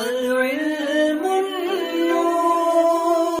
العلم النور.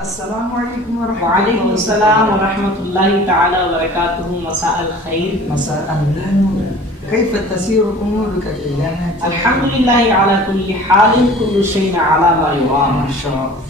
السلام عليكم ورحمة الله. وعليكم السلام ورحمة الله تعالى وبركاته. مساء الخير. مساء النور. كيف تسير أمورك الآن؟ الحمد لله على كل حال، كل شيء على ما يرام. ما شاء الله.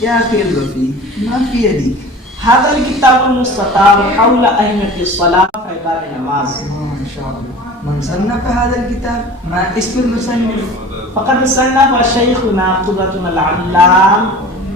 يا أخي الوفي، ما في يديك؟ هذا الكتاب المستطاب حول أهمية الصلاة في باب النماز. ما شاء الله. من صنف هذا الكتاب؟ ما اسم المصنف؟ فقد صنف شيخنا قدوتنا العلام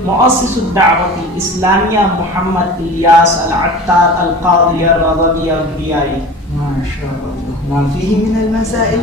مؤسس الدعوة الإسلامية محمد إلياس العتار القاضي الرضوي الرياضي. ما شاء الله. ما فيه من المسائل؟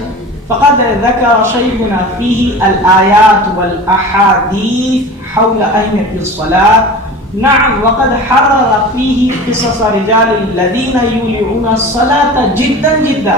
فقد ذكر شيخنا فيه الآيات والأحاديث حول أهمية الصلاة. نعم، وقد حرر فيه قصص رجال الذين يولعون الصلاة جدا جدا.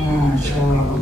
ما شاء الله.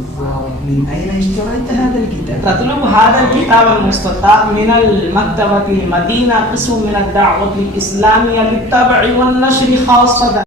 من أين اشتريت هذا الكتاب؟ تطلب هذا الكتاب المستطاب من المكتبة المدينة، قسم من الدعوة الإسلامية للطبع والنشر خاصة.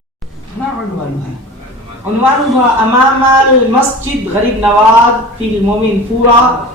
ما عنوانها؟ عنوانها أمام المسجد غريب نواد في المؤمن فورا.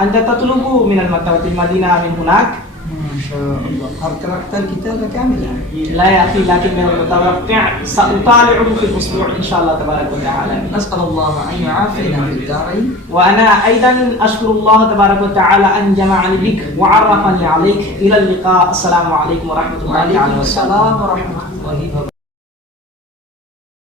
أنت تطلب من المكتبة المدينة من هناك. ما شاء الله. هل قرأت الكتاب كاملا؟ لا يا أخي، لكن من المتوقع سأطالعه في الأسبوع إن شاء الله تبارك وتعالى. نسأل الله أن يعافينا في الدارين. وأنا أيضا أشكر الله تبارك وتعالى أن جمعني بك وعرفني عليك. إلى اللقاء. السلام عليكم ورحمة الله وعليكم تعالى وبركاته. السلام ورحمة الله وبركاته.